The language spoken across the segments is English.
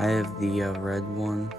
I have the red one.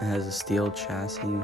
It has a steel chassis,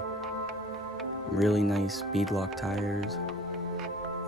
really nice beadlock tires,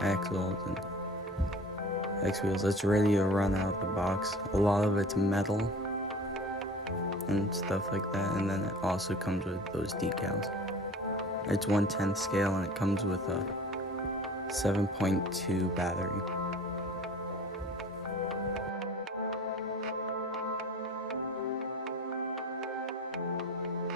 axles, and X wheels. It's ready to run out of the box. A lot of it's metal and stuff like that, and then it also comes with those decals. It's 1/10 scale and it comes with a 7.2 battery.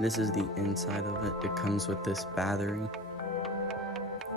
This is the inside of it. It comes with this battery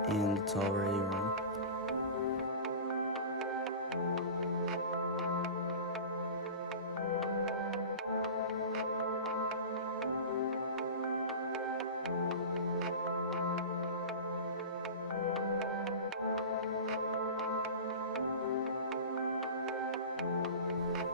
and it's already run.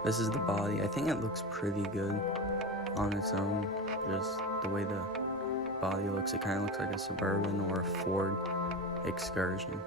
This is the body. I think it looks pretty good on its own. Just the way the body looks, it kind of looks like a Suburban or a Ford Excursion.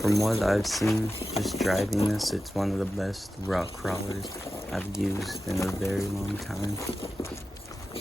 From what I've seen, just driving this, it's one of the best rock crawlers I've used in a very long time.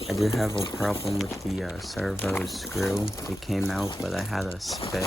I did have a problem with the servo screw. It came out, but I had a spare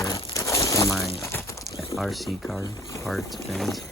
in my RC car parts bins,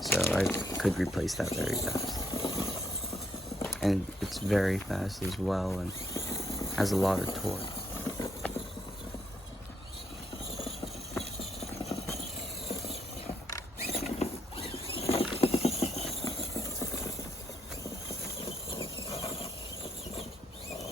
so I could replace that very fast. And it's very fast as well and has a lot of torque.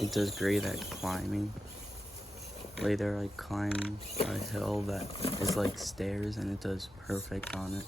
It does great at climbing. Later I climb a hill that is like stairs and it does perfect on it.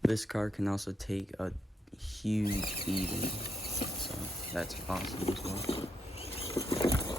This car can also take a huge beating, so that's awesome as well.